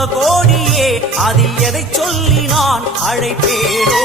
பல கோடியே அதில் எதை சொல்லி நான் அழைப்பேனோ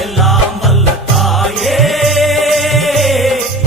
எல்லாம் வல்ல தாயே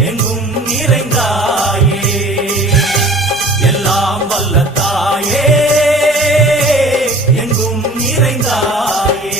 எங்கும் நிறைந்தாயே எல்லாம் வல்ல தாயே எங்கும் நிறைந்தாயே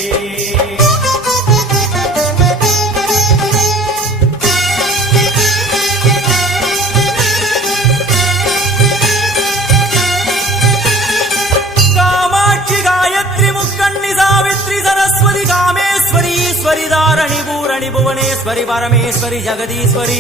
தாரணி பூரணி புவனேஸ்வரி பரமேஸ்வரி ஜெகதீஸ்வரி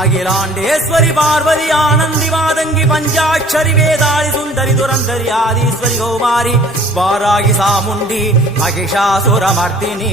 அகிலாண்டேஸ்வரி பார்வதி ஆனந்தி மாதங்கி பஞ்சாட்சரி வேதாளி சுந்தரி துரந்தரி ஆதீஸ்வரி கௌமாரி வாராகி சாமுண்டி மகிஷாசுரமர்த்தினி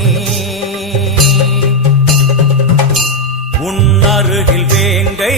உன்னருகில் வேங்கை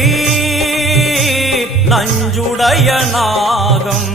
நஞ்சுடைய நாகம்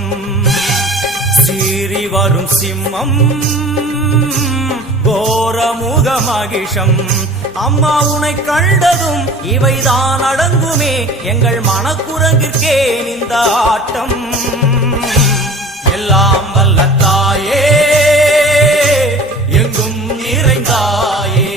சீறி வரும் சிம்மம் கோரமுக மகிஷம் அம்மா உனை கண்டதும் இவைதான் அடங்குமே எங்கள் மனக்குரங்கிற்கே இந்த ஆட்டம் எல்லாம் வல்ல தாயே எங்கும் நிறைந்தாயே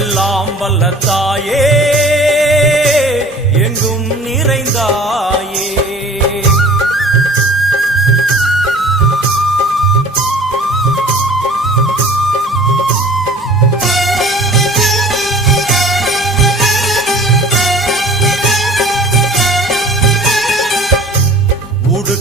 எல்லாம் வல்ல தாயே எங்கும் நிறைந்தாயே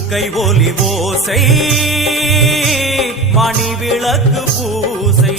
கை ஒலி ஓசை மணி விளக்கு பூசை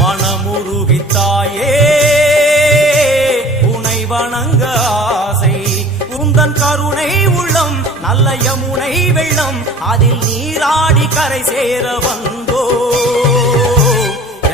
மனமுருகித்தாயே உனை வணங்க ஆசை உந்தன் கருணை உள்ளம் நல்ல யமுனை வெள்ளம் அதில் நீராடி கரை சேர வந்தோ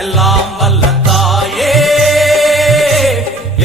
எல்லாம் வல்ல தாயே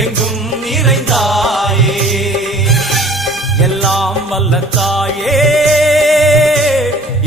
எங்கும் நிறைந்தாயே எல்லாம் வல்ல தாயே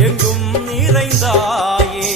எங்கும் நிறைந்தாயே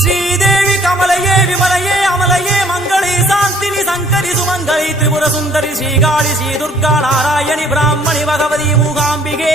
ஸ்ரீதேவி கமலையே விமலையே அமலையே மங்களே சாந்தினி சங்கரி சுமங்கலி திரிபுர சுந்தரி ஸ்ரீகாளி ஸ்ரீ துர்கா நாராயணி பிராமணி பகவதி மூகாம்பிகே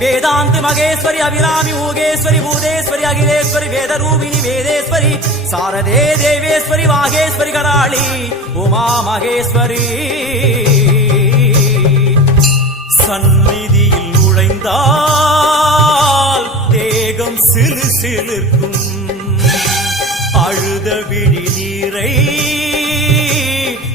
வேதாந்தி மகேஸ்வரி அபிராமி மூகேஸ்வரி பூதேஸ்வரி அகிலேஸ்வரி வேதரூபிணி வேதேஸ்வரி சாரதே தேவேஸ்வரி வாகேஸ்வரி கராளி உமா மகேஸ்வரி சந்நிதியில் நுழைந்தால் தேகம் சிறு சிலிர்க்கும் அழுத விழி நீரை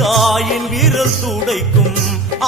தாயின் விரல் துடைக்கும்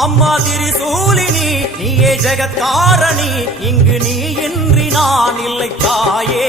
அம்மா திரிசூலினி நீயே ஜெகத்காரணி இங்கு நீ இன்றி நான் இல்லை தாயே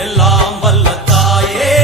எல்லாம் வல்ல தாயே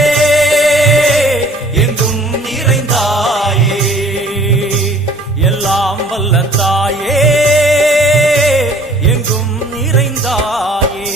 எங்கும் நிறைந்தாயே எல்லாம் வல்ல தாயே எங்கும் நிறைந்தாயே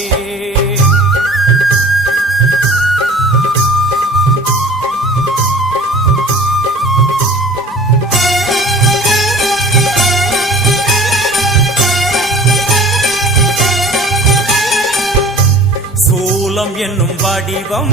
என்னும் வடிவம்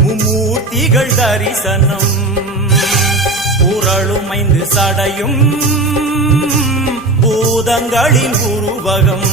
மும்மூர்த்திகள் தரிசனம் உரளுமைந்து சடையும் பூதங்களின் உருவகம்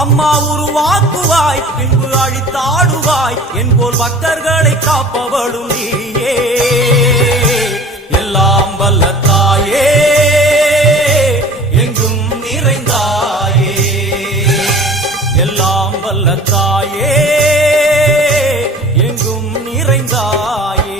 அம்மா உருவாக்குவாய் பின்பு அழித்தாடுவாய் என்போல் பக்தர்களை காப்பவளும் நீயே எல்லாம் வல்ல தாயே எங்கும் நிறைந்தாயே எல்லாம் வல்ல தாயே எங்கும் நிறைந்தாயே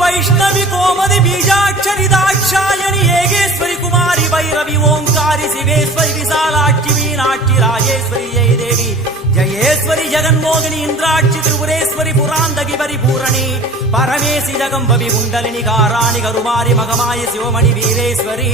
வைஷ்ணவி கோமதி பீஜாட்சரி தாட்சாயணி ஏகேஸ்வரி குமாரி பைரவி ஓங்காரி சிவேஸ்வரி விசாலாட்சி மீனாட்சி ராஜேஸ்வரி ஜெயதேவி ஜயேஸ்வரி ஜெகன்மோகினி இந்திராட்சி திரிபுரேஸ்வரி புராந்தகி பரிபூரணி பரமேசி ஜகம்பவி குண்டலினி காராணி கருமாரி மகமாய சிவமணி வீரேஸ்வரி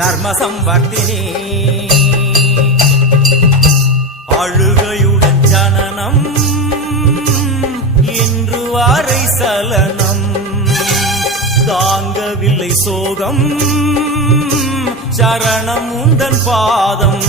தர்ம சம்வர்த்தினி அழுகையுடன் ஜனனம் சலனம் தாங்கவில்லை சோகம் சரணம் உந்தன் பாதம்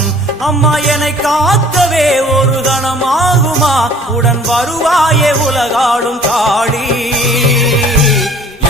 அம்மா என்னை காக்கவே ஒரு கணமாகுமா உடன் வருவாயே உலகாடும் காளி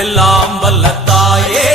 எல்லாம் வல்ல தாயே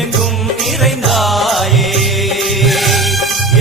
எங்கும் நிறைந்தாயே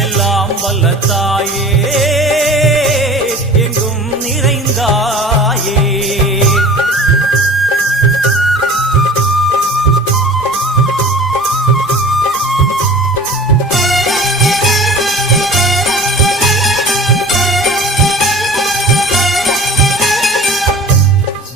எல்லாம் வல்ல தாயே எங்கும் நிறைந்தாயே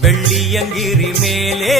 வெள்ளியங்கிரி மேலே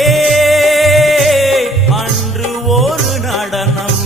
அன்று ஒரு நடனம்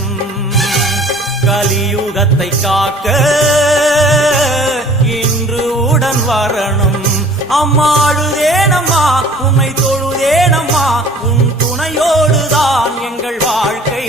கலியுகத்தை காக்க இன்று உடன் வரணும் அம்மா அழுதேனம்மா உன்னை தொழுதேனம்மா உன் துணையோடுதான் எங்கள் வாழ்க்கை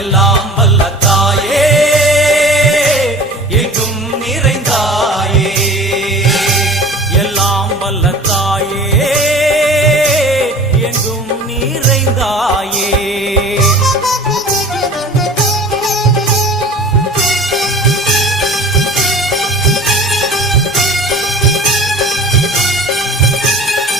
எல்லாம் வல்ல தாயே எங்கும் நிறைந்தாயே எல்லாம் வல்ல தாயே எங்கும் நிறைந்தாயே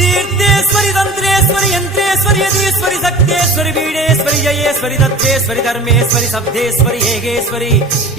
तीर्थेश्वरी तंत्रेश्वरी यंत्रेश्वरी यदीश्वरी शक्तेश्वरी बीडेश्वरी जयेश्वरी दत्तेश्वरी धर्मेश्वरी शब्देश्वरी येगेश्वरी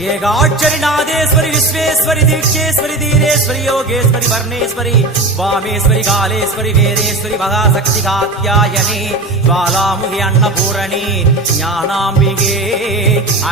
येगाक्षरी नादेश्वरी विश्वेश्वरी दीक्षेश्वरी धीरेश्वरी योगेश्वरी वर्णेश्वरी वामेश्वरी कालेश्वरी वेदेश्वरी महाशक्ति कात्यायनी ज्वालामुखी अन्नपूरणी ज्ञानाम्बिके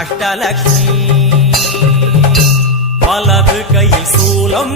अष्टलक्ष्मी वलது கையில் சூலம்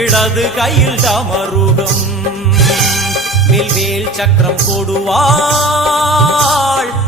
இடது கையில் டமருகம் வில்வேல் சக்கரம் கொடுவாள்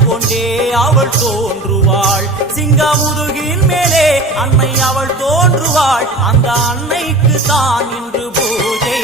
கொண்டே அவள் தோன்றுவாள் சிங்கமுதுகின் மேலே அன்னை அவள் தோன்றுவாள் அந்த அன்னைக்கு தான் இன்று பூஜை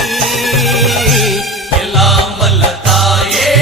எல்லாம் வல்ல தாயே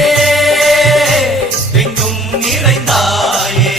எங்கும் நிறைந்தாயே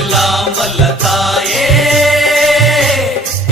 எல்லாம் வல்ல தாயே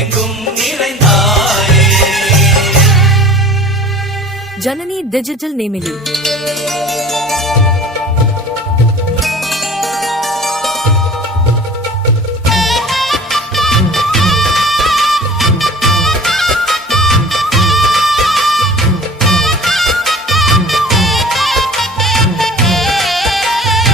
எங்கும் நிறைந்தாயே जननी डिजिटल नेमिली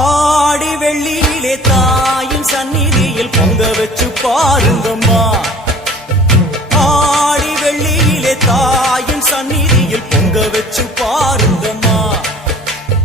ஆடி வெள்ளியிலே தாயின் சந்நிதியில் பொங்க வச்சு பாருங்கம்மா ஆடி வெள்ளியிலே தாயின் சந்நிதியில் பொங்க வச்சு பாருங்கம்மா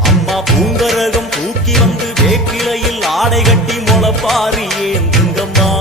அம்மா பூங்கரகம் தூக்கி வந்து வேப்பிலையில் ஆடை கட்டி முளப்பாரி ஏந்துங்கம்மா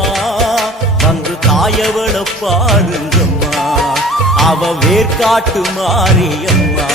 வந்து தாயவள பாருங்கம்மா அவ வேர்காட்டு மாரியம்மா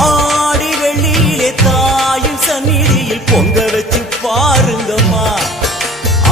ஆடி வெள்ளியிலே தாயின் சந்நிதியில் பொங்க வச்சு பாருங்கம்மா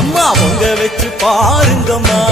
அம்மா பொங்க வச்சு பாருங்கம்மா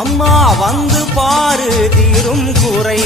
அம்மா வந்து பாரு தீரும் குறை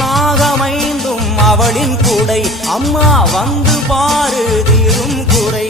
நாகமைந்தும் அவளின் கூடை அம்மா வந்து பாரு தீரும் குறை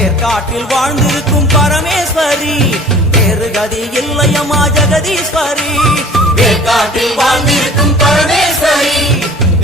ஏற்காட்டில் வாழ்ந்திருக்கும் பரமேஸ்வரி வேறு கதி இல்லையம்மா ஜெகதீஸ்வரி ஏற்காட்டில் வாழ்ந்திருக்கும் பரமேஸ்வரி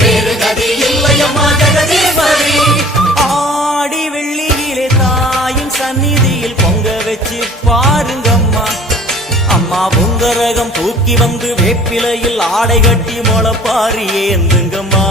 வேறு கதி இல்லையம்மா ஜெகதீஸ்வரி ஆடி வெள்ளியிலே தாயின் சந்நிதியில் பொங்க வச்சு பாருங்கம்மா அம்மா பொங்க பொங்கரகம் தூக்கி வந்து வேப்பிலையில் ஆடை கட்டி முளப்பாரி ஏந்துங்கம்மா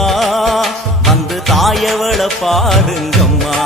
வந்து தாயவள பாருங்கம்மா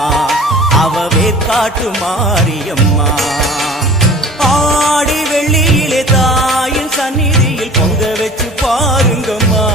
அவ வேற்காட்டு மாரியம்மா ஆடி வெள்ளியிலே தாயின் சந்நிதியில் பொங்க வச்சு பாருங்கம்மா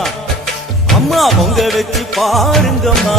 அம்மா பொங்க வச்சு பாருங்கம்மா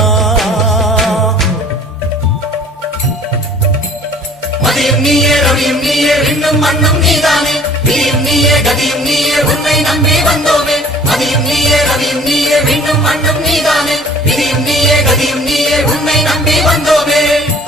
மதியும் நீயே ரவியும் நீயே விண்ணும் மண்ணும் நீதானே விதியும் நீயே கதியும் நீயே உன்னை நம்பி வந்தோமே மதியும் நீயே ரவியும் நீயே விண்ணும் மண்ணும் நீதானே விதியும் நீயே கதியும் நீயே உன்னை நம்பி வந்தோமே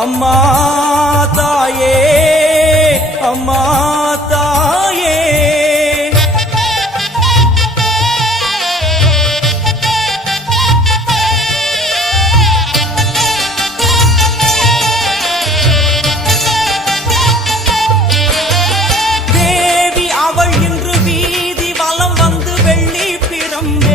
அம்மா தாயே அம்மா தாயே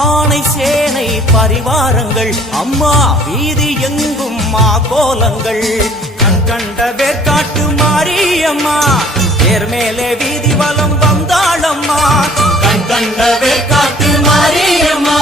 ஆனை சேனை பரிவாரங்கள் அம்மா வீதி எங்கும் மா கோலங்கள் கண் கண்ட வேற்காட்டு மாரியம்மா தேர் மேலே வீதி வலம் வந்தாளம்மா கண் கண்ட வேற்காட்டு மாரியம்மா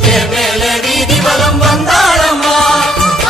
தேர் மேலே வீதி வலம் வந்தாளம்மா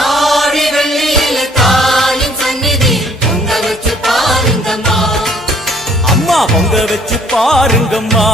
ஆடி வெள்ளியில தாயின் சந்நிதி பொங்க வச்சு பாருங்கம்மா அம்மா பொங்க வச்சு பாருங்கம்மா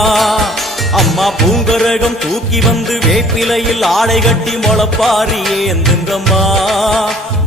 அம்மா பூங்கரகம் தூக்கி வந்து வேப்பிலையில் ஆடை கட்டி முளப்பாரி ஏந்துங்கம்மா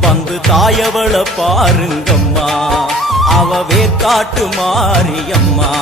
வந்து தாயவள பாருங்கம்மா அவ வேற்காட்டு மாரியம்மா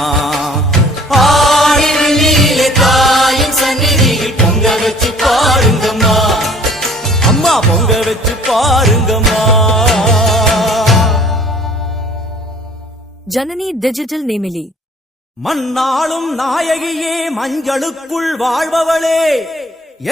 ஆடி வெள்ளியிலே தாயின் சந்நிதியில் பொங்க வச்சு பாருங்கம்மா அம்மா பொங்க வச்சு பாருங்கம்மா ஜனனி டிஜிட்டல் நேமிலி மண்ணாளும் நாயகியே மஞ்சளுக்குள் வாழ்பவளே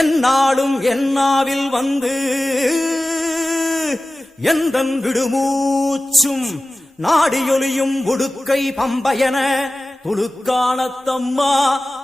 என்னாலும் என்னாவில் வந்து எந்தன் விடுமூச்சும் நாடியொலியும் உடுக்கை பம்பயன துளுக்கானத்தம்மா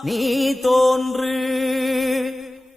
நீ தோன்று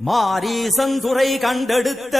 மாரீசந்துரை கண்டெடுத்த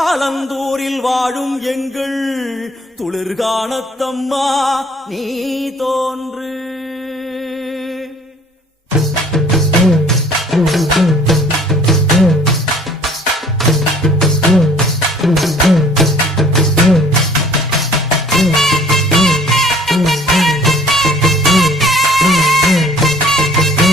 ஆலந்தூரில் வாழும் எங்கள் துளிர்கானத்தம்மா நீ தோன்று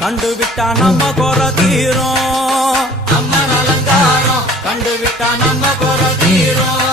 கண்டுவிட்டா நம்ம குற தீரும் அம்மன் அலங்காரம் கண்டுவிட்டா நம்ம குற தீரும்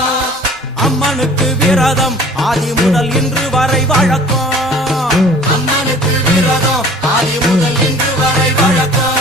அம்மனுக்கு விரதம் ஆதி முதல் இன்று வரை வழக்கம் அம்மனுக்கு விரதம் ஆதி முதல் இன்று வரை வழக்கம்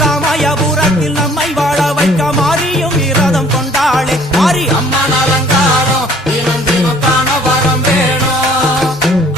சமயபுரத்தில் நம்மை வாழ வைக்க மாறியும் விரதம் கொண்டாளே மாறி அம்மன் அலங்காரம் தினம் தினம் காண வரம் வேணும்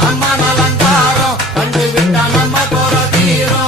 அம்மன் அலங்காரம் கண்டுவிட்டா நம்ம குற தீரும்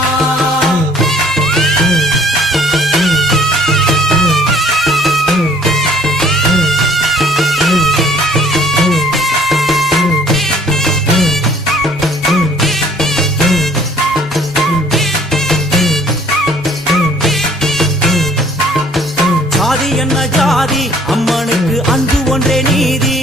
என்ன ஜாதி அம்மனுக்கு அன்பு ஒன்றே நீதி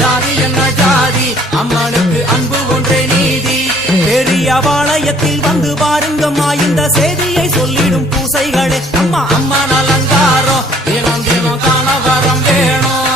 ஜாதி என்ன ஜாதி அம்மனுக்கு அன்பு ஒன்றே நீதி பெரிய பாளையத்தில் வந்து பாருங்கம்மா இந்த செய்தியை சொல்லிடும் பூசைகளே அம்மா அம்மன் அலங்காரம் தினம் தினம் காண வரம் வேணும்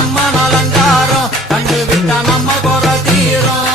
அம்மன் அலங்காரம் கண்டுவிட்டா நம்ம குற தீரும்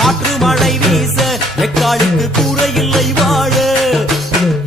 காற்று மழை வீச வெக்காளுக்கு கூரை இல்லை வாழ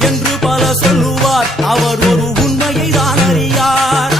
என்று பல சொல்லுவார் அவர் ஒரு உண்மையை தான் அறியார்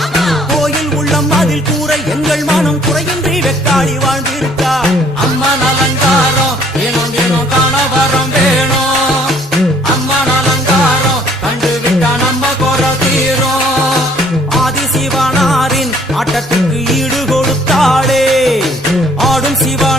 கோயில் உள்ளம் அதில் கூரை எங்கள் மனம் குறையின்றி வெக்காளி வாழ்ந்திருக்கார் அம்மன் அலங்காரம்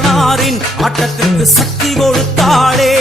சிவனாரின் ஆட்டத்திற்கு சக்தி கொடுத்தாளே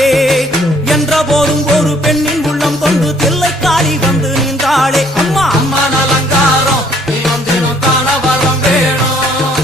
என்ற போதும் ஒரு பெண்ணின் உள்ளம் கொண்டு தில்லைக்காளி வந்து நின்றாளே அம்மா அம்மன் அலங்காரம் தினம் தினம் காண வரம் வேணும்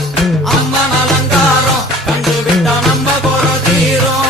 அம்மன் அலங்காரம் கண்டு விட்டா நம்ம குறை தீரும்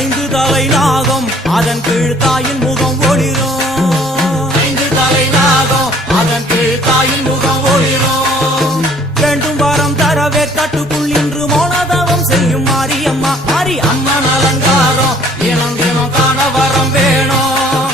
ஐந்து தலை நாகம் அதன் கீழ் தாயின் முகம் ஒளிரும் ஐந்து தலை நாகம் அதன் கீழ் தாயின் முகம் ஒளிரும் வேண்டும் வரம் தரவே கட்டுக்குள் இன்று மோனதவம் செய்யும் மாரியம்மா மாரி அம்மன் அலங்காரம் தினம் தினம் காண வரம் வேணும்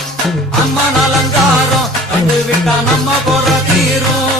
அம்மன் அலங்காரம் கண்டு விட்டா நம்ம குறை தீரும்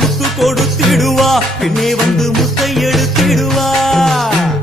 முத்து கொடுத்திடுவா பின்னே வந்து முத்தை எடுத்திடுவா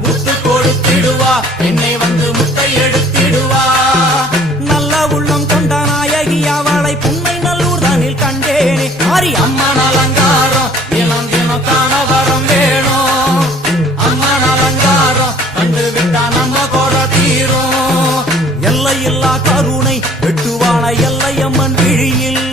முத்து கொடுத்திடுவா என்னை வந்து முத்தை எடுத்திடுவா நல்ல உள்ளம் கொண்ட நாயகி அவளை புன்னை நல்லூர் தானில் கண்டேனே மாரி அம்மன் அலங்காரம் தினம் தினம் காண வரம் வேணும் அம்மன் அலங்காரம் கண்டு விட்டா நம்ம குறை தீரும் எல்லையில்லா கருணை வெட்டுவான எல்லையம்மன் விழியில்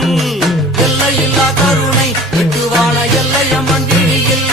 எல்லையில்லா கருணை வெட்டுவான எல்லையம்மன் விழியில்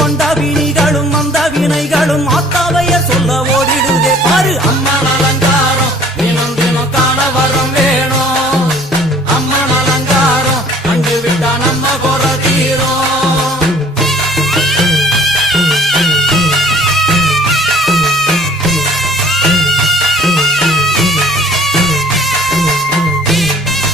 கொண்ட வினிகளும் அந்த வினைகளும் ஆத்தாவையர் சொல்ல ஓடிடுதே பாரு அம்மன் அலங்காரம் தினம் தினம் காண வரம் வேணும் அம்மன் அலங்காரம் கண்டு விட்டா நம்ம குறை தீரும்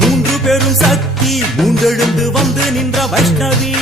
மூன்று பெரும் சக்தி மூன்றெழுந்து வந்து நின்ற வைஷ்ணவி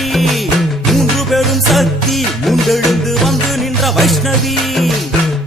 மூன்று பெரும் சக்தி மூன்றெழுந்து வந்து நின்ற வைஷ்ணவி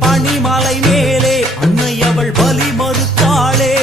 பனிமலை மேலே அன்னை அவள் பலி மறுத்தாளே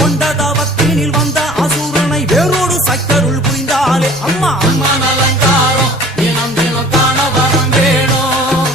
கொண்ட தவத்தினில் வந்த அசுரனை வேரோடு சக்கருள் புரிந்தாளே அம்மா அம்மன் அலங்காரம் தினம் தினம் காண வரம் வேணும்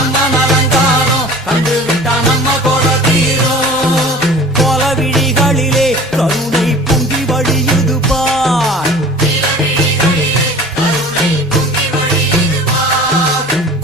அம்மன் அலங்காரம் கண்டு விட்டா நம்ம குறை தீரும் கோல விழிகளிலே கருணை பொங்கி வழியுது பார்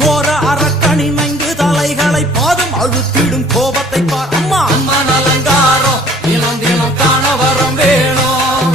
கோர அரக்கனின் 5 தலைகளை பாதம் அழுத்திடும் கோபத்தை பார் அம்மா அம்மன் அலங்காரம் தினம் தினம் காண வரம் வேணும்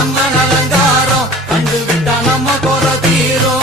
அம்மன் அலங்காரம் கண்டு விட்டா நம்ம குறை தீரும்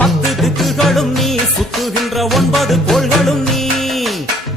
பத்து திக்குகளும் நீ சுத்துகின்ற 9 கோள்களும் நீ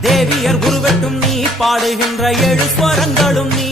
தேவியர் குருவெட்டும் நீ பாடுகின்ற 7 ஸ்வரங்களும் நீ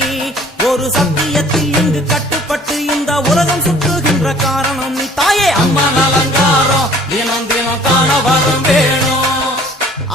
ஒரு சத்தியத்தில் இங்கு கட்டுப்பட்டு இந்த உலகம் சுற்றுகின்ற காரணம் நீ தாயே அம்மன் அலங்காரம் தினம் தினம் காண வரம் வேணும்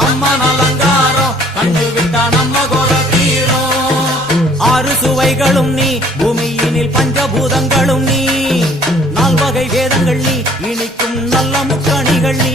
அம்மன் அலங்காரம் கண்டு விட்டா நம்ம குறை தீரும் 6 சுவைகளும் நீ பூமியினில் பஞ்சபூதங்களும் நீ 4 வகை வேதங்கள் நீ இனிக்கும் நல்ல முக்கணிகள் நீ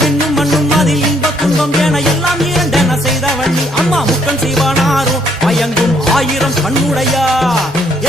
விண்ணும் மண்ணும் அதில் இன்ப துன்பம் என எல்லாம் இரண்டென செய்தவள் நீ அம்மா முக்கன் சிவனாரும் மயங்கும் 1000 கண்ணுடையா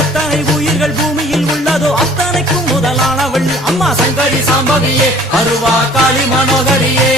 எத்தனை உயிர்கள் பூமியில் உள்ளதோ அத்தனைக்கும் முதலானவள் நீ அம்மா சங்கரி சாம்பவியே வருவா காளி மனோகரியே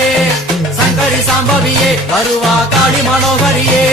சங்கரி சாம்பவியே வருவா காளி மனோகரியே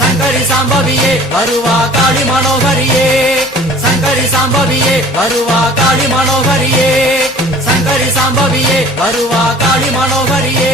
சங்கரி சாம்பவியே வருவா காளி மனோகரியே சங்கரி சாம்பவியே வருவா காளி மனோகரியே சங்கரி சாம்பவியே வருவா காளி மனோகரியே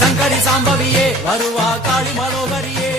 சங்கரி சாம்பவியே வருவா காளி மனோகரியே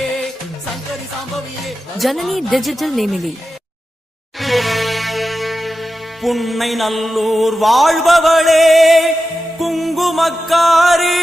சங்கரி சாம்பவியே ஜனனி டிஜிட்டல் நேமிலி புன்னை நல்லூர் வாழ்பவளே குங்குமக்காரி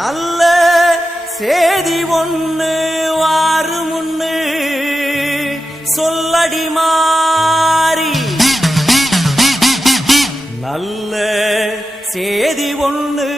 நல்ல சேதி ஒண்ணு வாரு முன்னு சொல்லடி மாறி நல்ல சேதி ஒண்ணு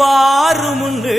வாரு முன்னு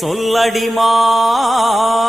சொல்லடி மாறி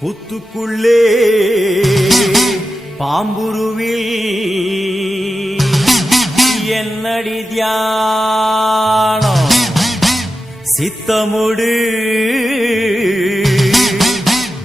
புத்துக்குள்ளே பாம்புருவில் என்னடி தியானம் சித்தமுடு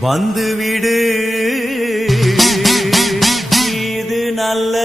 வந்துவிடு இது நல்ல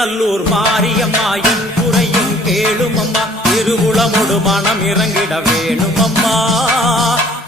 நல்லூர் மாரியம்மா என் குறையும் கேளும் அம்மா திருவுளமொடு மனம் இறங்கிட வேணும் அம்மா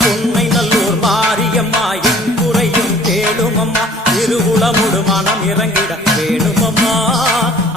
உன்னை நல்லூர் மாரியம்மா என் குறையும் கேளும் அம்மா திருவுளமொடு மனம் இறங்கிட வேணும் அம்மா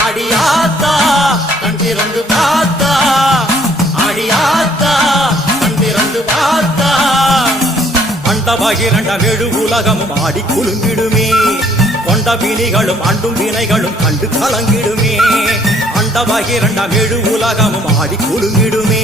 அடியாத்தா கண் திறந்து பார்த்தா அடியாத்தா கண் திறந்து பார்த்தா அண்டபகிரண்டம் எழு உலகமும் ஆடி குலுங்கிடுமே கொண்ட வினிகளும் அண்டும் வினைகளும் கண்டு கலங்கிடுமே அண்டபகிரண்டம் எழு உலகமும் ஆடி குலுங்கிடுமே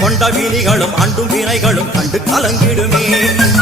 கொண்ட வினிகளும் அண்டும் வினைகளும் கண்டு கலங்கிடுமே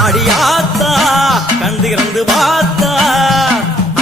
அடியாத்தா கண்டிறந்து பார்த்தா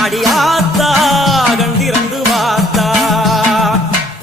அடியாத்தா கண்டிறந்து பார்த்தா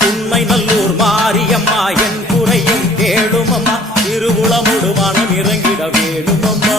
உண்மை நல்லூர் மாரியம்மா என் குறையும் கேளும் அம்மா திருவுளமுடு மனம் இறங்கிட வேணும் அம்மா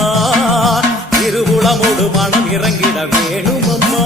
திருவுளமோடு மனம் இறங்கிட வேணும் அம்மா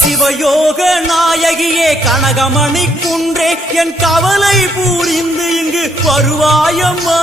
சிவயோக நாயகியே கனகமணி குன்றே என் கவலை பூரிந்து இங்கு வருவாயம்மா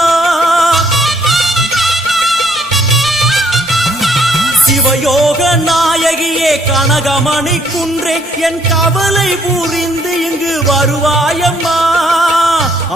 சிவயோக நாயகியே கனகமணி குன்றே என் கவலை பூரிந்து இங்கு வருவாயம்மா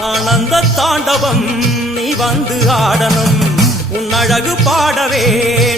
ஆனந்த தாண்டவம் நீ வந்து ஆடணும் உன் அழகு பாடவே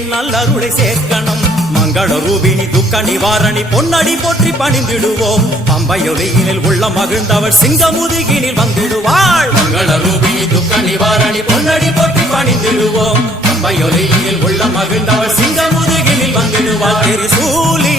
நல்லருளை சேர்க்கணும் மங்கள ரூபினி துக்க நிவாரணி பொன்னடி போற்றி பணிந்திடுவோம் பம்பையொலியினில் உள்ள மகிழ்ந்தவர் சிங்கமுதுகினில் வந்திடுவாள் மங்கள ரூபினி துக்க நிவாரணி பொன்னடி போற்றி பணிந்திடுவோம் பம்பையொலியினில் உள்ள மகிழ்ந்தவர் சிங்கமுதுகினில் வந்திடுவாள் திரிசூலி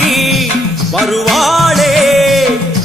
வருவாளே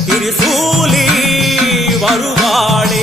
திரிசூலி வருவாளே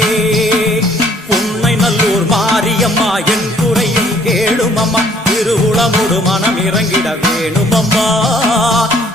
உண்மை நல்லூர் மாரியம்மா என் குறையும் கேளும் அம்மா திருவுளமுடு மனம் இறங்கிட வேணும் அம்மா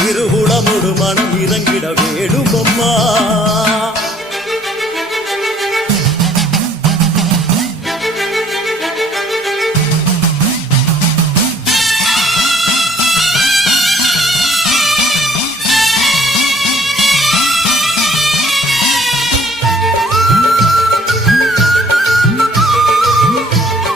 திருவுளமுடு மனம் இறங்கிட வேணும் அம்மா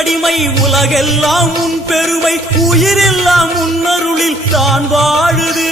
அடிமை உலகெல்லாம் உன் பெருமை உயிரெல்லாம் உன்னருளில் தான் வாழுது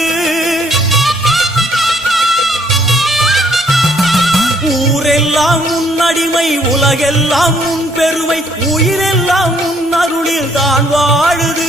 ஊரெல்லாம் உன்னடிமை உலகெல்லாம் உன் பெருமை உயிரெல்லாம் உன்னருளில் தான் வாழுது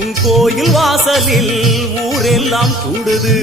உன் கோயில் வாசலில் ஊரெல்லாம் கூடுது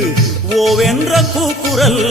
ஓவென்ற கூக்குரல்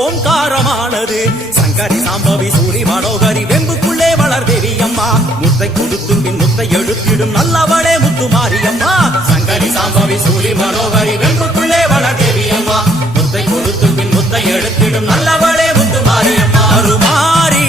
ஓம்காரமானது சங்கரி சாம்பவி சூரி மனோகரி வெம்புக்குள்ளே வளர் தேவி அம்மா முத்தை கொடுத்து பின் முத்தை எழுத்திடும் நல்லவளே முத்து மாரியம்மா சங்கரி சாம்பவி சூரி மனோகரி வெம்புக்குள்ளே வளர் தேவி அம்மா முத்தை கொடுத்து பின் முத்தை எழுத்திடும் நல்லவளே முத்து மாரியம்மா அருமாரி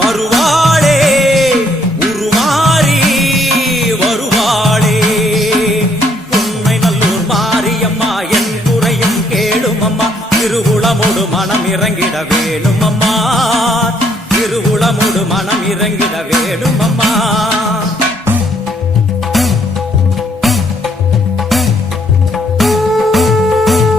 வருவாளே உருமாறி வருவாளே உண்மை நல்லூர் மாரியம்மா என் குறையும் கேளும் அம்மா திருவுளமோடு மனம் இறங்கிட வேணும் அம்மா திருவுளமோடு மனம் இறங்கிட வேணும் அம்மா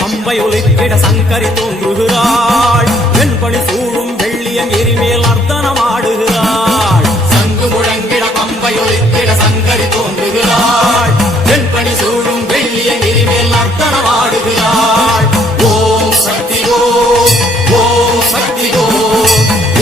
பம்பை ஒலித்திட சங்கரி தோன்றுகிறாள் வெண்பணி சூடும் வெள்ளியம் எரிமேல் நர்த்தனமாடுகிறாள் சங்கு முழங்கிட பம்பை ஒலித்திட சங்கரி தோன்றுகிறாள் வெண்பணி சூடும் வெள்ளிய நெறிமேல் நர்த்தனமாடுகிறாள் ஓம் சக்தி ஓம் ஓம் சக்தி ஓம்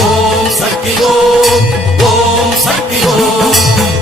ஓம் சக்தி ஓம் ஓம் சக்தி ஓம்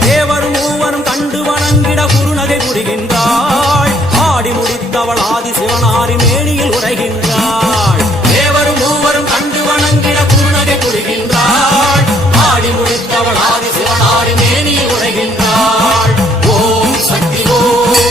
தேவரும் மூவரும் கண்டு வணங்கிட குறுநகை புரிகின்றாள் ஆடி முடித்தவள் ஆதி சிவனாரி மேனியில் உரைகின்றாள் தேவரும் மூவரும் கண்டு வணங்கிட குருநகை புரிகின்றாள் ஆடி முடித்தவள் ஆதி சிவனாரி மேனியில் உரைகின்றாள் ஓம் சக்தி ஓம்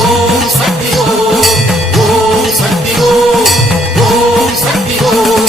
ஓம் சக்தி ஓம் ஓம் சக்தி ஓம் ஓம் சக்தி ஓம்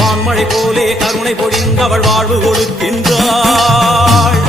வான்மழை போலே கருணை பொழிந்தவள் வாழ்வு கொடுக்கின்றாள்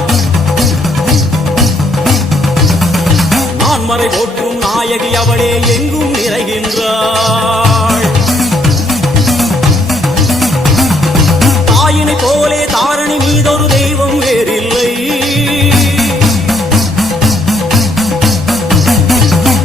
நான்மறை போற்றும் நாயகி அவளே எங்கும் நிறைகின்றாள் தாயினை போலே தாரணி மீதொரு தெய்வம் வேறில்லை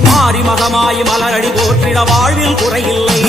மாறி மகமாய் மலரடி போற்றிட வாழ்வில் குறையில்லை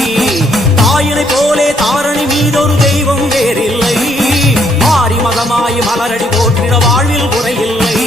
தாயினை போலே தாரணி மீதொரு தெய்வம் வேறில்லை மாறி மகமாய் மலரடி போற்றிட வாழ்வில் குறையில்லை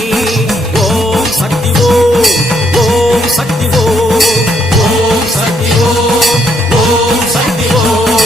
ஓம் சக்தி ஓம் ஓம் சக்தி ஓம் ஓம் சக்தி ஓம் ஓம் சக்தி ஓம்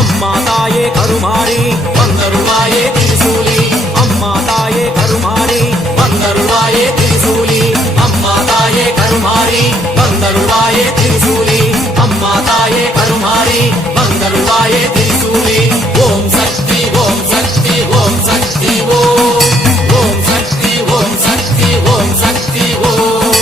அம்மா தாயே கருமாரி வந்தருள்வாயே திரிசூலி அம்மா தாயே கருமாரி வந்தருள்வாயே திரிசூலி அம்மா தாயே கருமாரி வந்தருள்வாயே திரிசூலி அம்மா தாயே கருமாரி வந்தருள்வாயே திரிசூலி ஓம் சக்தி ஓம் சக்தி ஓம் சக்தி ஓம் ஓம் சக்தி ஓம் சக்தி ஓம் சக்தி ஓம்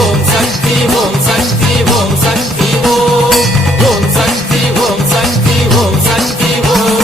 ஓம் சக்தி ஓம் சக்தி ஓம் சக்தி ஓம் ஓம் சக்தி ஓம் சக்தி ஓம் சக்தி ஓம்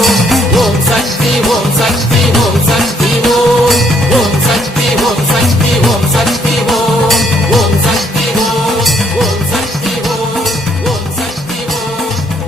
ஓம் சக்தி ஓம் சக்தி ஓம் சக்தி ஓம் ஓம் சக்தி ஓம் சக்தி ஓம் சக்தி ஓம் ஓம் சக்தி ஓம் ஓம் சக்தி ஓம் ஓம் சக்தி ஓம்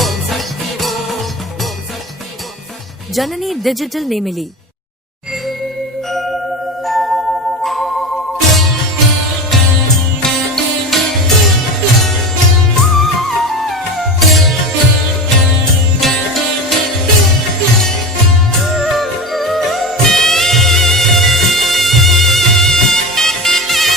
ஓம் சக்தி ஓம் ஓம் Shakti Om Janani Digital Nemili.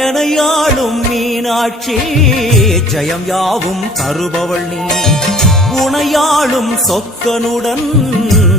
எனையாளும் Meenakshi ஜெயம் யாவும் தருபவள் நீ உனையாளும் சொக்கனுடன்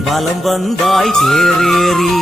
வலம் வந்தாய் தேரேறி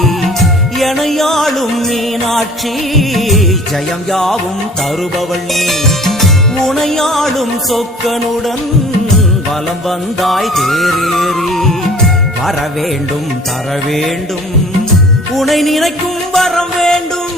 எனையாளும் மீனாட்சி ஜெயம் யாவும் தருபவள் நீ உனையாளும் சொக்கனுடன் வலம் வந்தாய் தேரேறி வரவேண்டும் தரவேண்டும் உனை நினைக்கும் வரம் வேண்டும்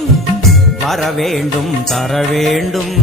வரவேண்டும் தரவேண்டும்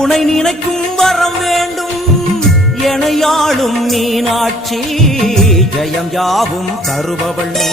உனை நினைக்கும் வரம் வேண்டும் எனையாளும் மீனாட்சி ஜெயம் யாவும் தருபவள் நீ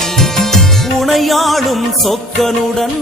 உனையாளும் சொக்கனுடன்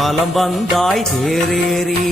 வலம் வந்தாய் தேரேறி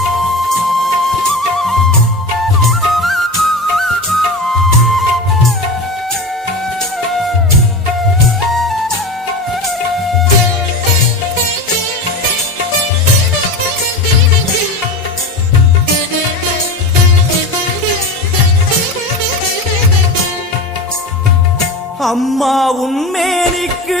அம்மா உன்மேனிக்கு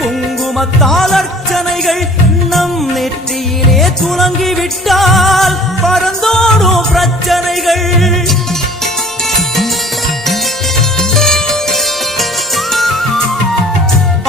குங்குமத்தால் அர்ச்சனைகள் நம் நெற்றியிலே துலங்கிவிட்டால் பறந்தோடும் பிரச்சனைகள்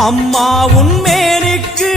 அம்மா உன்மேனிக்கு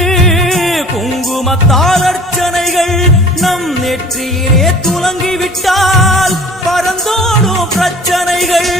குங்குமத்தால் அர்ச்சனைகள் நம் நெற்றியிலே துலங்கிவிட்டால் பறந்தோடும் பிரச்சனைகள்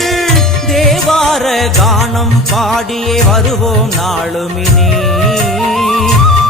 தேவார கானம் பாடியே வருவோம் நாளுமினே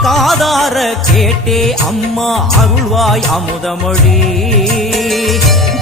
காதார கேட்டே அம்மா அருள்வாய் அமுதமொழி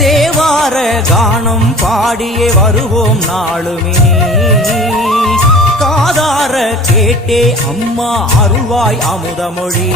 தேவ தேவார கானம் பாடியே வருவோம் நாளுமே காதார கேட்டே அம்மா அருள்வாய் அமுதமொழி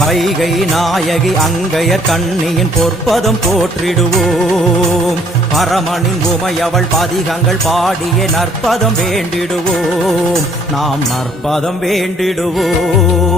வைகை நாயகி அங்கையர் கண்ணியின் பொற்பதம் போற்றிடுவோம் பரமனின் உமையவள் பதிகங்கள் பாடியே நற்பதம் வேண்டிடுவோம் நாம் நற்பதம் வேண்டிடுவோம்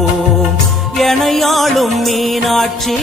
எனையாளும் மீனாட்சி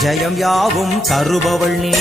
ஜெயம் யாவும் தருபவள் நீ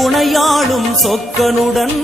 உனையாளும் சொக்கனுடன்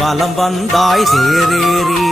வலம் வந்தாய் தேரேறி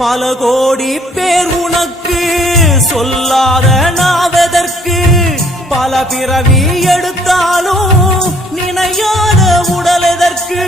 பல கோடி பேர் உனக்கு சொல்லாத நாவதற்கு பல பிறவி எடுத்தாலும் நினையாத உடல் எதற்கு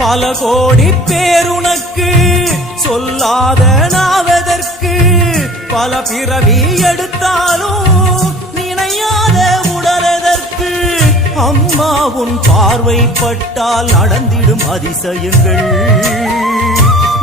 பல கோடி பேர் உனக்கு சொல்லாத நாவதற்கு பல பிறவி எடுத்தாலும் நினையாத உடல் எதற்கு அம்மா உன் பார்வைப்பட்டால் நடந்திடும் அதிசயங்கள்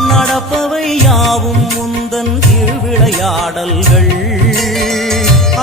நடப்பவை யாவும் முந்தன் திருவிளையாடல்கள்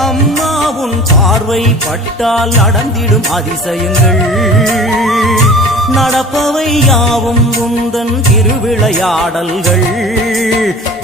அம்மா உன் பார்வைப்பட்டால் நடந்திடும் அதிசயங்கள் நடப்பவை யாவும் முந்தன் திருவிளையாடல்கள்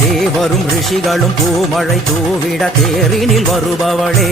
தேவரும் ரிஷிகளும் பூமழை தூவிட தேரினில் வருபவளே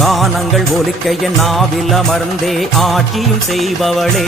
கானங்கள் ஒலிக்க என் நாவில் அமர்ந்தே ஆட்சியும் செய்பவளே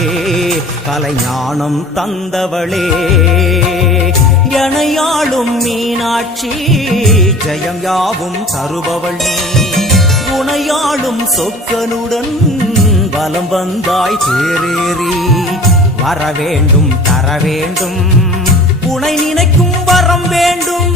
கலைஞானம் தந்தவளே எனையாளும் மீனாட்சி ஜெயம் யாவும் தருபவள் நீ உனையாளும் சொக்கனுடன் வலம் வந்தாய் தேரேறி வரவேண்டும் தரவேண்டும் உனை நினைக்கும் வரம் வேண்டும்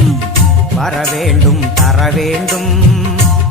வரவேண்டும் தரவேண்டும்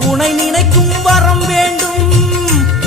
உனை நினைக்கும் வரம் வேண்டும்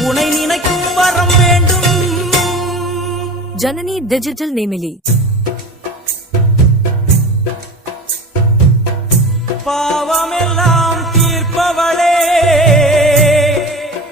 உனை நினைக்கும் வரம் வேண்டும் Janani Digital Nemili. பாவமெல்லாம் தீர்ப்பவளே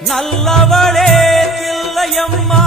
நல்லவளே தில்லையம்மா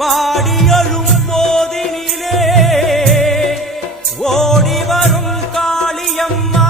வாடியழும் போதினிலே ஓடி வரும் காளியம்மா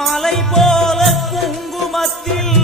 மலை போல குங்குமத்தில்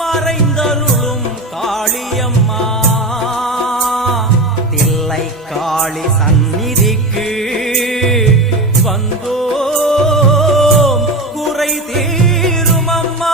மறைந்தருளும் காளியம்மா தில்லை காளி சந்நிதிக்கு வந்தோம் குறை தீரும் அம்மா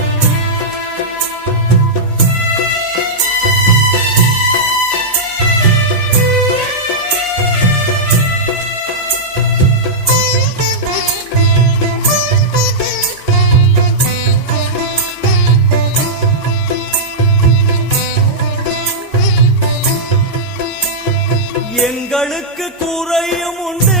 எங்களுக்கு குறையும் உண்டு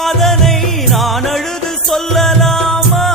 அதனை நான் அழுது சொல்லலாமா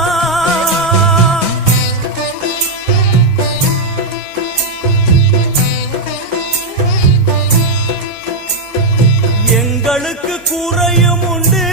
எங்களுக்கு குறையும் உண்டு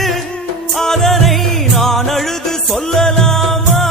அதனை நான் அழுது சொல்லலாமா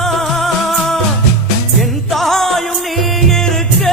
என் தாயும் நீ இருக்க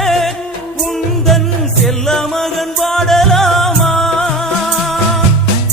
உந்தன் செல்ல மகன் பாடலாமா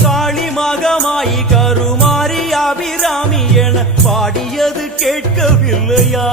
காளிமகமாயி கருமாரி அபிராமி என பாடியது கேட்கவில்லையா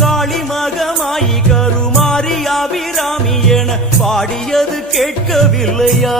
காளிமகமாயி கருமாரி அபிராமி என பாடியது கேட்கவில்லையா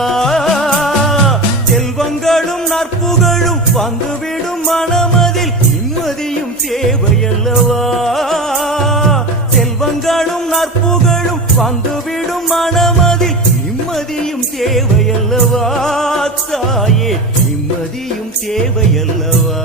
செல்வங்களும் நற்புகழும் வந்துவிடும் மனமதில் நிம்மதியும் தேவையல்லவா செல்வங்களும் நற்புகழும் வந்துவிடும் மனமதில் நிம்மதியும் தேவையல்லவா தாயே நிம்மதியும் தேவையல்லவா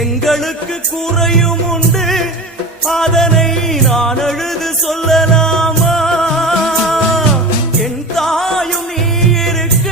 எங்களுக்கு குறையும் உண்டு அதனை நான் அழுது சொல்லலாமா? என் தாயும் நீ இருக்க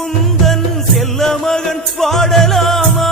உந்தன் செல்ல மகன் பாடலாமா?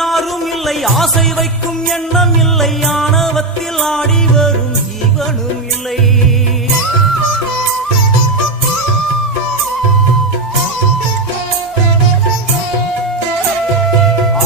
யாரும் இல்லை, ஆசை வைக்கும் எண்ணம் இல்லை, ஆணவத்தில் ஆடி வரும் ஜீவனும் இல்லை.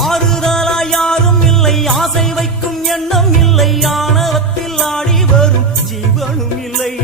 ஆறுதலா யாரும் இல்லை, ஆசை வைக்கும் எண்ணம் இல்லை, ஆணவத்தில் ஆடி வரும் ஜீவனும் இல்லை.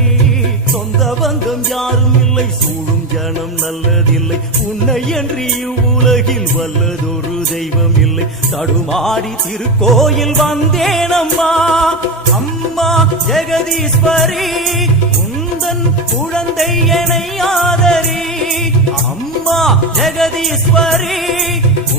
சொந்த பந்தம் யாரும் இல்லை, சூழும் ஜனம் நல்லதில்லை, உன்னை என்று இவ்வுலகில் வல்லதொரு தெய்வம் இல்லை. தடுமாறி திருக்கோயில் வந்தேனம்மா, அம்மா ஜெகதீஸ்வரி, உந்தன் குழந்தை என்னை ஆதரி. அம்மா ஜெகதீஸ்வரி,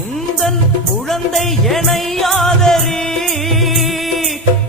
உந்தன் குழந்தை என்னை ஆதரி.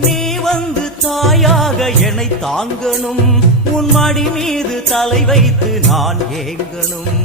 நீ வந்து தாயாக என்னை தாங்கணும், உன் மடி மீது தலை வைத்து நான் ஏங்கணும்.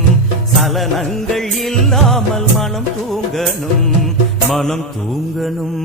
சலனங்கள் இல்லாமல் மனம் தூங்கணும், மனம் தூங்கணும்,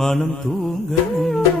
மனம் தூங்கணும்.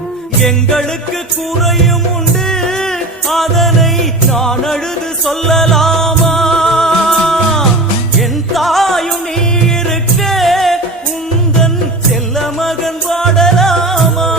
எங்களுக்கு குறையும் உண்டு, அதனை நான் அழுது சொல்லலாமா? என் தாயும் நீ இருக்க உந்தன் செல்ல மகன் பாடலாமா?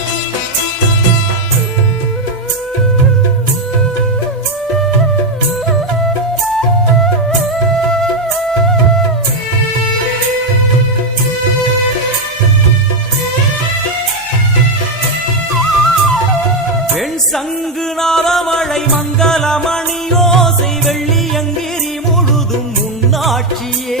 சங்கு நாரமழை மங்களமணி ஓசை வெள்ளியங்கிரி முழுதும் முன்னாட்சியே.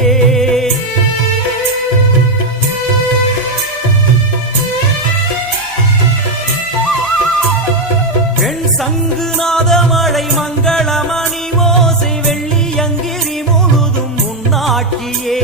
பெண் சங்கு நாதமழை மங்களமணி ஓசை வெள்ளியங்கிரி முழுதும் முன்னாட்சியே.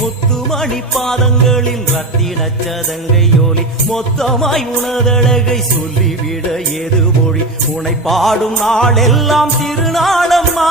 முத்துமணி பாதங்களில் ரத்தின சதங்கையோலி மொத்தமாய் உனதழகை சொல்லிவிட ஏது மொழி? உனை பாடும் நாளெல்லாம் திருநாளம்மா,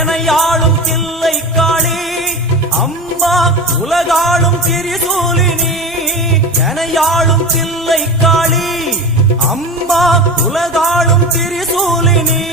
எனையாளும் தில்லை காளி அம்மா, உலகாளும் திரிசூலினி. எனையாளும் தில்லை காளி அம்மா, உலகாளும் திரிசூலினி.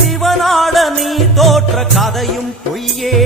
சிவனாட நீ தோற்ற கதையும் பொய்யே,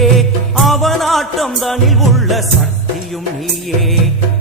அவனாட்டம் தனில் உள்ள சக்தியும் நீயே.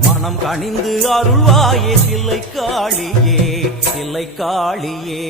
மனம் கனிந்து அருள்வாயே தில்லை காளியே, தில்லை காளியே,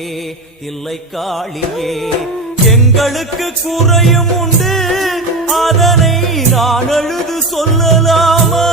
தில்லை காளியே. எங்களுக்கு குறையும் உண்டு, அதனை நான் அழுது சொல்லலாமா?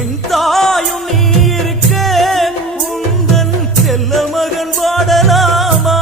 என் தாயும் நீ இருக்க உந்தன் செல்ல மகன் பாடலாமா?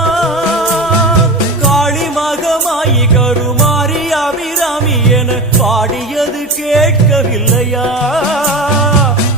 காளி மகமாயி கருமாரி அபிராமி என பாடியது கேட்கவில்லையா?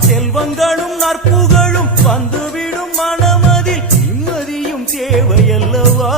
செல்வங்களும் நற்புகழும் வந்துவிடும் மனமதில் நிம்மதியும் தேவையல்லவா?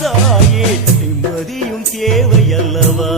தாயே நிம்மதியும் தேவையல்லவா?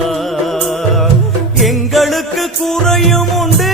எங்களுக்கு குறையும் உண்டு,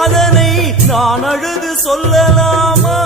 அதனை நான் அழுது சொல்லலாமா?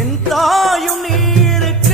என் தாயும் நீ இருக்க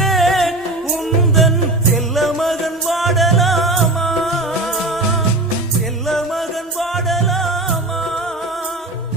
உந்தன் செல்ல மகன் வாடலாமா? செல்ல மகன் வாடலாமா?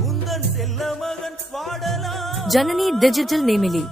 உந்தன் செல்ல மகன் வாடலாமா? Janani Digital Nemili.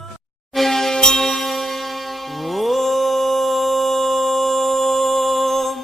ஓம்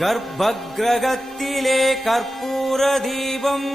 கர்ப்பகிரகத்திலே கற்பூர தீபம்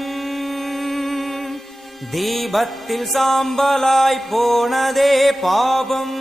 தீபத்தில் சாம்பலாய் போனதே பாபம்.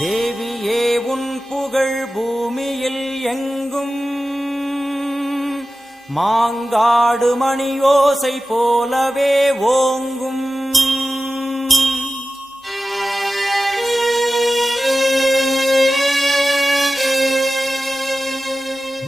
தேவியே உன் புகழ் பூமியில் எங்கும் மாங்காடு மணியோசை போலவே ஓங்கும்.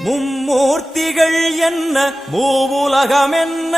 மும்மூர்த்திகள் என்ன மூவுலகம் என்ன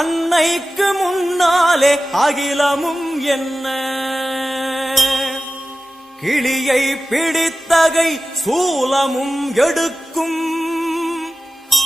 அன்னைக்கு முன்னாலே அகிலமும் என்ன. கிளியை பிடித்தகை சூலமும் எடுக்கும்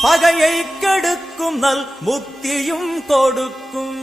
பகையை கெடுக்கும் நல் முக்தியும் கொடுக்கும்.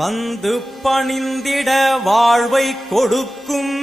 வந்து பணிந்திட வாழ்வை கொடுக்கும்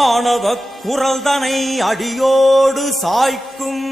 ஆணவ குரல்தனை அடியோடு சாய்க்கும்.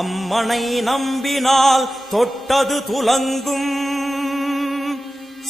அம்மனை நம்பினால் தொட்டது துலங்கும்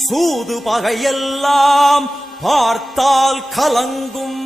சூது பகையெல்லாம் பார்த்தால் கலங்கும்.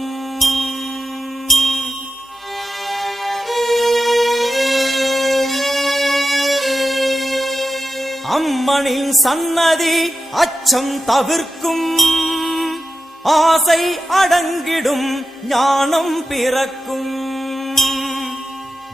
அம்மனின் சன்னதி அச்சம் தவிர்க்கும் ஆசை அடங்கிடும் ஞானம் பிறக்கும்.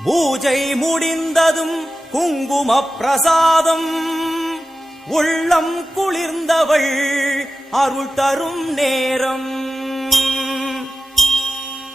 பூஜை முடிந்ததும் குங்கும பிரசாதம் உள்ளம் குளிர்ந்தவள் அருள் தரும் நேரம்.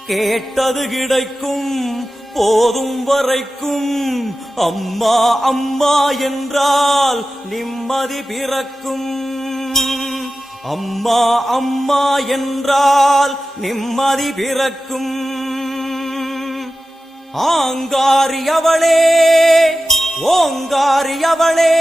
கேட்டது கிடைக்கும் போதும் வரைக்கும் அம்மா அம்மா என்றால் நிம்மதி பிறக்கும். அம்மா அம்மா என்றால் நிம்மதி பிறக்கும். ஆங்காரியவளே ஓங்காரியவளே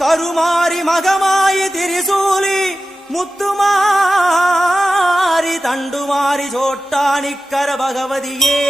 கருமாரி மகமாயி திரிசூலி முத்துமாரி தண்டுமாரி சோட்டானிக்கர பகவதியே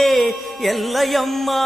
எல்லையம்மா.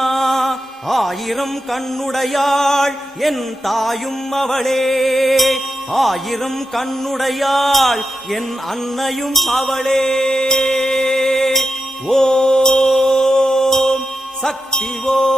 ஆயிரம் கண்ணுடையாள் என் தாயும் அவளே ஆயிரம் கண்ணுடையாள் என் அன்னையும் அவளே. ஓம் சக்தி ஓம்.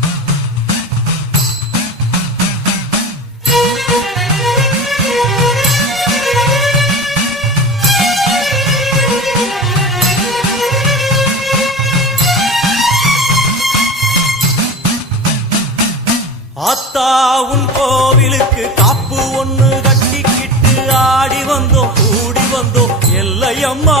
ஆத்தா உன் கோவிலுக்கு காப்பு ஒண்ணு கட்டிக்கிட்டு ஆடி வந்தோம் கூடி வந்தோம் எல்லையம்மா.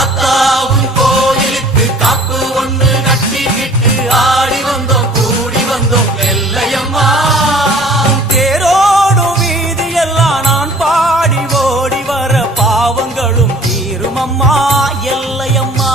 ஆத்தா உன் கோவிலுக்கு காப்பு ஒண்ணு கட்டிக்கிட்டு ஆடி வந்தோம் கூடி வந்தோம் எல்லையம்மா. தேரோடும் வீதியெல்லாம் நான் பாடி ஓடி வர பாவங்களும் தீருமம்மா எல்லையம்மா.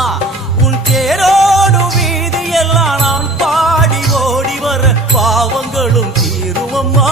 உன் தேரோடு வீதியெல்லாம் நான் பாடி ஓடி வர பாவங்களும் தீருமம்மா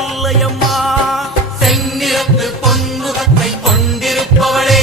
எல்லையம்மா. செந்நிறத்து பொன்முகத்தை கொண்டிருப்பவளே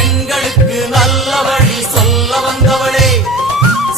எங்களுக்கு நல்ல வழி சொல்ல வந்தவளே.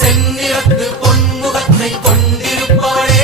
செந்நிறத்து பொன்முகத்தை கொண்டிருப்பவளே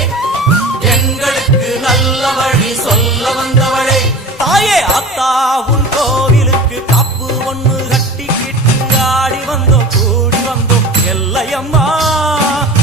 எங்களுக்கு நல்ல வழி சொல்ல வந்தவளே. தாயே ஆத்தா உன் கோவிலுக்கு காப்பு ஒண்ணு கட்டிக்கிட்டு ஆடி வந்தோம் கூடி வந்தோம் எல்லையம்மா.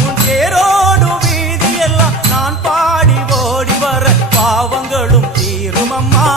உன் தேரோடு வீதியெல்லாம் நான் பாடி ஓடி வர பாவங்களும் தீருமம்மா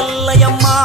எல்லையம்மா.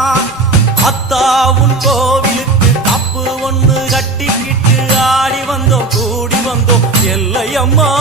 அத்தா உன் கோவிலுக்கு காப்பு ஒண்ணு கட்டிக்கிட்டு ஆடி வந்தோம் கூடி வந்தோம் எல்லையம்மா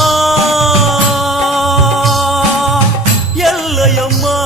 எல்லையம்மா.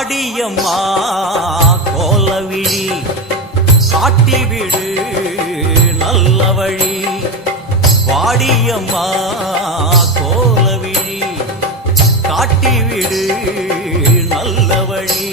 வாடியம்மா கோலவிழி காட்டிவிடு நல்ல வழி. வாடியம்மா கோலவிழி காட்டிவிடு நல்ல வழி.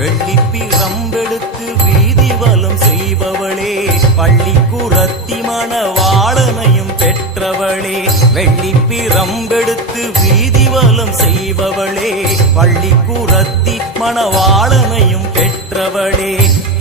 வெள்ளிப்பிரம்பெடுத்து வீதி வலம் செய்பவளே, பள்ளிக்குரத்தி மணவாளனையும் பெற்றவளே. வெள்ளிப்பிரம்பெடுத்து வீதி வலம் செய்பவளே, பள்ளிக்குரத்தி மணவாளனையும் பெற்றவளே.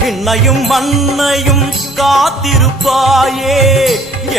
விண்ணையும் மண்ணையும் காத்திருப்பாயே,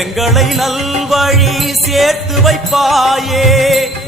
எங்களை நல்வழி சேர்த்து வைப்பாயே.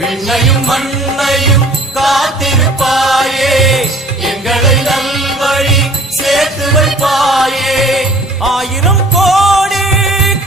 விண்ணையும் மண்ணையும் காத்திருப்பாயே, எங்களை நல்வழி சேர்த்து வைப்பாயே. ஆயிரம் கோடி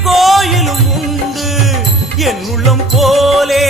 கோயிலும் உண்டு, என் உள்ளம் போலே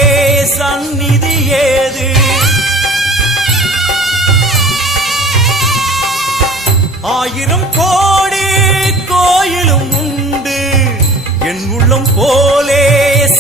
சந்நிதி ஏது. ஆயிரம் கோடி கோயிலும் உண்டு, என் உள்ளம் போலே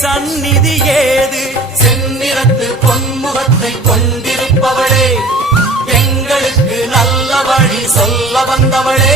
சந்நிதி ஏது. செந்நிறத்து பொன்முகத்தை கொண்டிருப்பவளே, எங்களுக்கு நல்ல வழி சொல்ல வந்தவளே.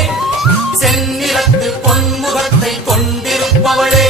செந்நிறத்து பொன்முகத்தை கொண்டிருப்பவளே,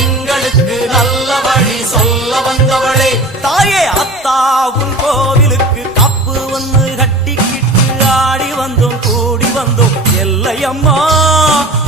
எங்களுக்கு நல்ல வழி சொல்ல வந்தவளே. தாயே அத்தாவும் கோவிலுக்கு கப்பு ஒன்று கட்டிக்கிட்டு ஆடி வந்தோம் கூடி வந்தோம் எல்லையம்மா.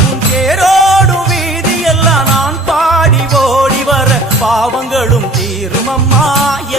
உன் தேரோடு வீதி எல்லாம் நான் பாடி ஓடி வர பாவங்களும் தீருமம்மா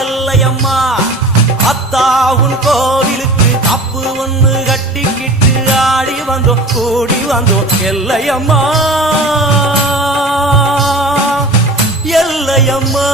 எல்லையம்மா. அத்தாவுன் கோவிலுக்கு கப்பு ஒன்று கட்டிக்கிட்டு ஆடி வந்தோம் கூடி வந்தோம் எல்லையம்மா எல்லையம்மா.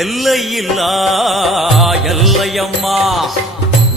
எல்லையில்லா எல்லையம்மா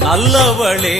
நல்லவளே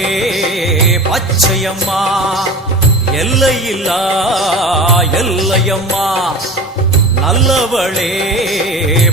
பச்சையம்மா. எல்லையில்லா எல்லையம்மா நல்லவளே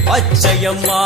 பச்சையம்மா.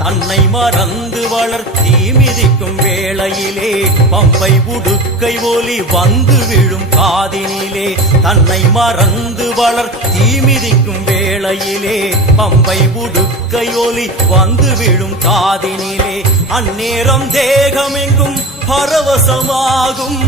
தன்னை மறந்து வளர்த்தி மிதிக்கும் வேளையிலே, பம்பை உடுக்கை ஒலி வந்து விழும் காதினிலே. தன்னை மறந்து வளர்த்தி மிதிக்கும் வேளையிலே, பம்பை உடுக்கை ஒலி வந்து விழும் காதினிலே. அந்நேரம் தேகமெங்கும் பரவசமாகும்,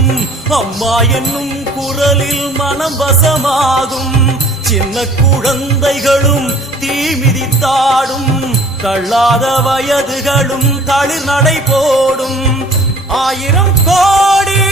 அம்மா என்னும் குரலில் மனம் வசமாகும். சின்ன குழந்தைகளும் தீமிதித்தாடும், தள்ளாத வயதுகளும் தளிர் நடை போடும். ஆயிரம் கோடி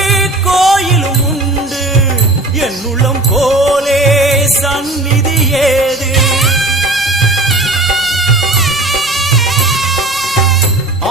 கோயிலும் உண்டு, என் உள்ளம் போலே சந்நிதி ஏது.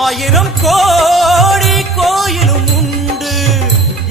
ஆயிரம் கோடி கோயிலும் உண்டு,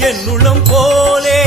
என் உள்ளம் போலே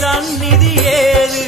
சந்நிதி ஏது.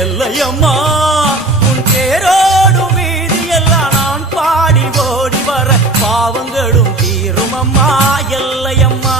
எல்லையம்மா உன் தேரோடு வீதி எல்லாம் நான் பாடி ஓடி வர பாவங்களும் தீருமம்மா எல்லையம்மா.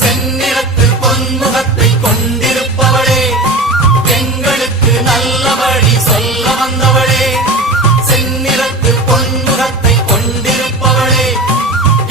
செந்நிறத்து பொன்முகத்தை கொண்டிருப்பவளே, எங்களுக்கு நல்ல வழி சொல்ல வந்தவளே. செந்நிறத்து பொன்முகத்தை கொண்டிருப்பவளே,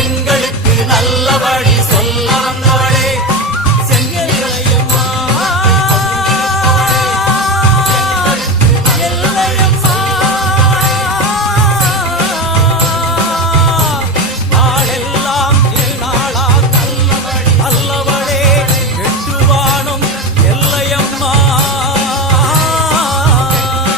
எங்களுக்கு நல்ல வழி சொல்ல வந்தவளே.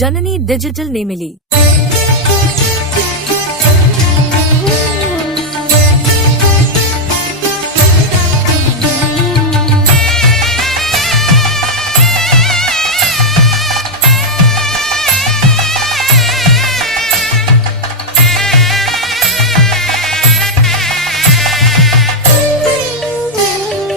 जननी डिजिटल नेमिली।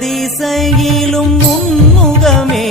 திசையிலும் உன்முகமே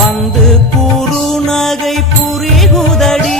வந்து குறுநகை புரிகுதடி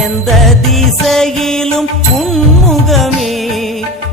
எந்த திசையிலும் உன்முகமே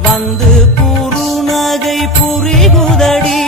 வந்து குறுநகை புரிகுதடி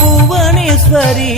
புவனேஸ்வரி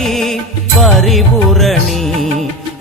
பரிபூரணி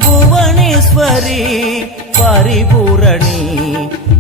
புவனேஸ்வரி பரிபூரணி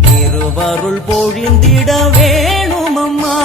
திருவருள் பொழிந்திட வேணுமம்மா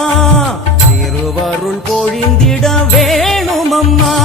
திருவருள் பொழிந்திட வேணுமம்மா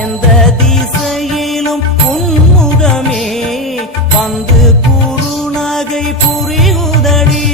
எந்த திசையிலும் உன்முகமே வந்து குறுநகை புரியுதடி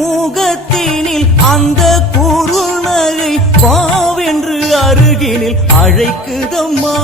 முகத்தினில் அந்த குறுநகை பாவென்று அருகினில் அழைக்குதம்மா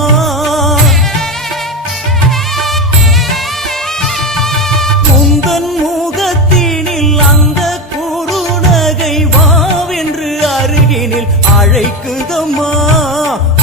உந்தன் முகத்தினில் அந்த குறுநகை வாவென்று அருகினில் அழைக்குதம்மா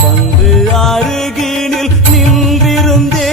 வந்து அருகினில் நின்றிருந்தேன்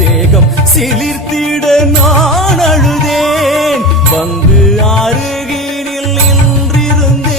தேகம் சிலிர்த்திட நான் அழுதேன் வந்து அருகினில் நின்றிருந்தேன்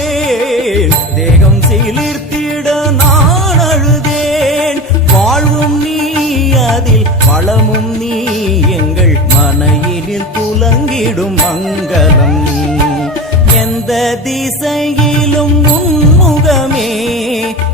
தேகம் சிலிர்த்திட நான் அழுதேன் வாழ்வும் நீ அதில் வளமும் நீ எங்கள் மனையினில் துலங்கிடும் மங்களம் நீ எந்த திசையிலும் உன்முகமே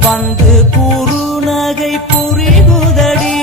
வந்து குறுநகை புரிகுதடி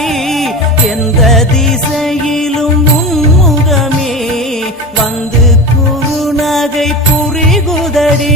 எந்த திசையிலும் உன்முகமே வந்து குறுநகை புரிகுதடி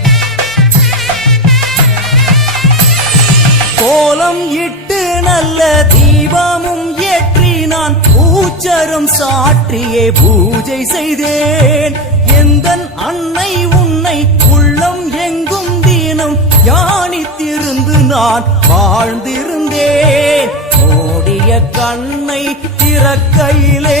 கோலம் இட்டு நல்ல தீபமும் ஏற்றி நான் பூச்சரம் சாற்றியே பூஜை செய்தேன் எந்தன் அன்னை உன்னை உள்ளம் எங்கும் தினம் தியானித்திருந்து நான் வாழ்ந்திருந்தேன் மூடிய கண்ணை திறக்கையிலே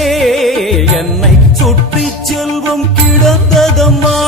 என்னை சுற்றி செல்வம் கிடந்ததம்மா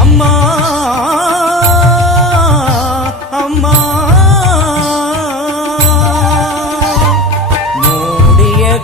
அம்மா அம்மா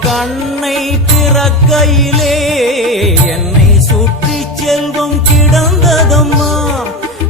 கண்ணை திறக்கையிலே என்னை சுற்றி செல்வம் கிடந்ததம்மா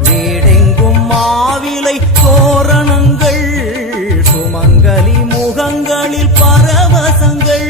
வீடெங்கும் மாவிலை தோரணங்கள் சுமங்கலி முகங்களில் பரவசங்கள்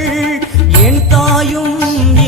என் தாயும்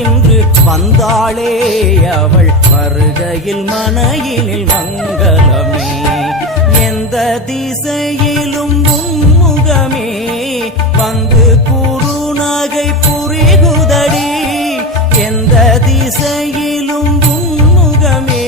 இன்று வந்தாளே அவள் வருகையில் மனையினில் மங்களமே எந்த திசையிலும் உன்முகமே வந்து குறுநகை புரிகுதடி எந்த திசையிலும் உன்முகமே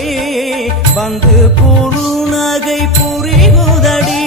வந்து குறுநகை புரிகுதடி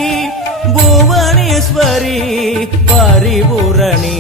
புவனேஸ்வரி பரிபூரணி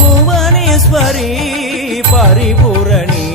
புவனேஸ்வரி பரிபூரணி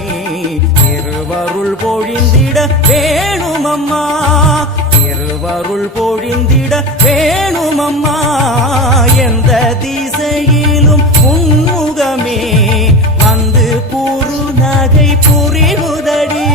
திருவருள் பொழிந்திட வேணுமம்மா திருவருள் பொழிந்திட வேணுமம்மா எந்த திசையிலும் உன்முகமே வந்து குறுநகை புரிகுதடி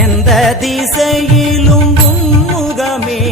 எந்த திசையிலும் உன்முகமே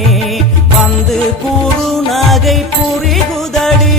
வந்து குறுநகை புரிகுதடி